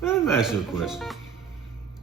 Let me ask you a question.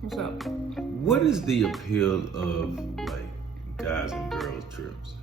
What's up? What is the appeal of like guys and girls trips?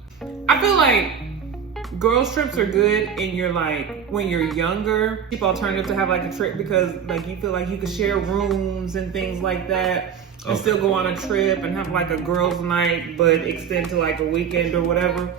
I feel like girls trips are good and you're like when you're younger, cheap alternative to have like a trip because like you feel like you could share rooms and things like that and still go on a trip and have like a girls night but extend to like a weekend or whatever.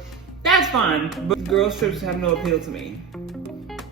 That's fine. But girls trips have no appeal to me.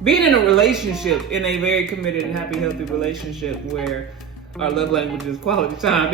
Being in a relationship, in a very committed and happy, healthy relationship where our love language is quality time,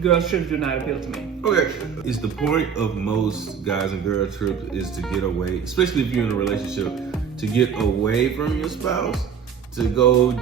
girls trips do not appeal to me. Okay. Is the point of most guys and girl trips is to get away, especially if you're in a relationship, to get away from your spouse, to go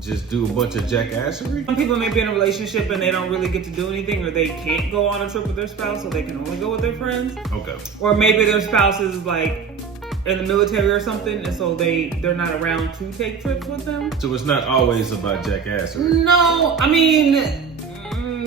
just do a bunch of jackassery? Some people may be in a relationship and they don't really get to do anything, or they can't go on a trip with their spouse, so they can only go with their friends. Okay. Or maybe their spouse is like in the military or something, and so they're not around to take trips with them. So it's not always about jackassery? No, I mean,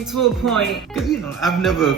to a point. Because, you know, I've never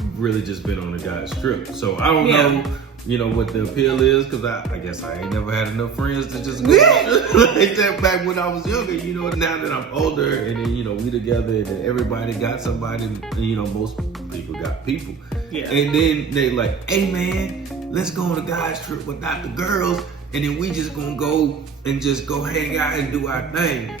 really just been on a guy's trip, so I don't know, you know, what the appeal is, because I guess I ain't never had enough friends to just go like that back when I was younger, you know. Now that I'm older and then, you know, we together and then everybody got somebody, and, you know, most people got people. Yeah. And then they like, hey man, let's go on a guy's trip without the girls, and then we just gonna go and just go hang out and do our thing.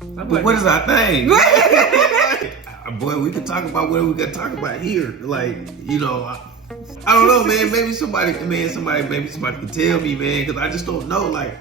But what is our thing? Boy, we can talk about what we can talk about here. Like, you know, I don't know, man. Maybe somebody can tell me, man, because I just don't know. Like,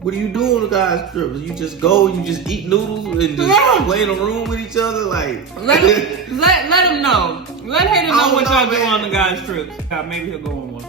what do you do on a guy's trip? You just go, you just eat noodles and just play in a room with each other, like. Let him know. Let Hayden know what y'all do on the guys' trips. Maybe he'll go on one.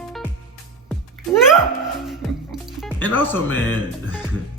And also, man,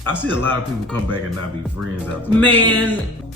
I see a lot of people come back and not be friends after. Man,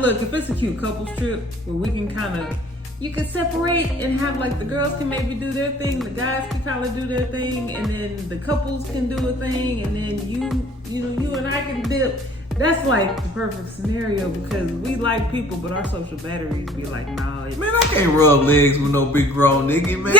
look, if it's a cute couples trip where we can kind of, you can separate and have like the girls can maybe do their thing, the guys can kind of do their thing, and then the couples can do a thing, and then you and I can dip. That's like the perfect scenario because we like people, but our social batteries be like, nah. Man, I can't rub legs with no big grown nigga, man.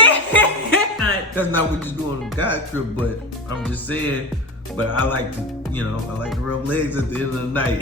That's not what you do on a guy trip, but I'm just saying. But I like to rub legs at the end of the night.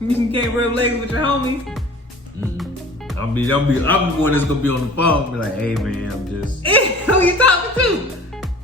You can't rub legs with your homies. I'm the one that's gonna be on the phone, be like, hey man, I'm just. Who you talking to?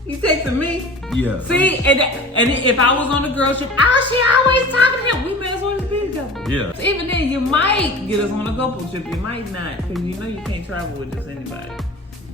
You texting me? Yeah. See, and if I was on the girl trip, she always talking to him. We may as well be together. Yeah. So even then, you might get us on a couple trip. You might not, because you know you can't travel with just anybody.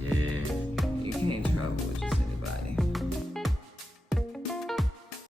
Yeah. You can't travel with